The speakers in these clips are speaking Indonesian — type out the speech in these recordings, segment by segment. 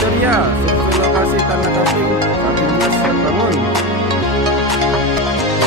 kriteria survei lokasi tanah kafling Kabinmas siap bangun.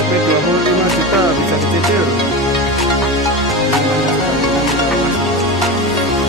DP 25 juta bisa dicicil.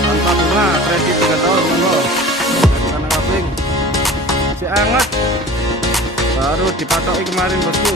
Tanpa bunga, kredit 3 tahun monggo. Dari tanah kafling si anget baru dipatoki kemarin bosku.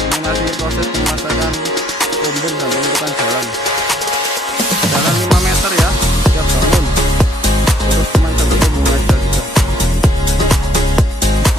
Ini masih proses pemasangan kumbung dan pembentukan jalan 5 meter ya, siap bangun. Terus cuma satu kumbung aja juga.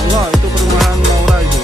Allah, itu perumahan Maura itu.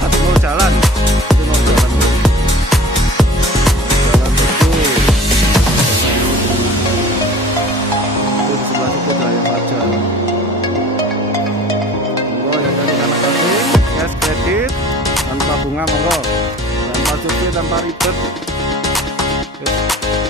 Nanti mau jalan, itu mau jalan. Jalan itu. Itu di sebelah situ Jaya Fajar. Monggo yang dari tanah kafling, cash kredit tanpa bunga monggo. Tanpa survei, tanpa ribet.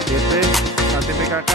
DP KTP KK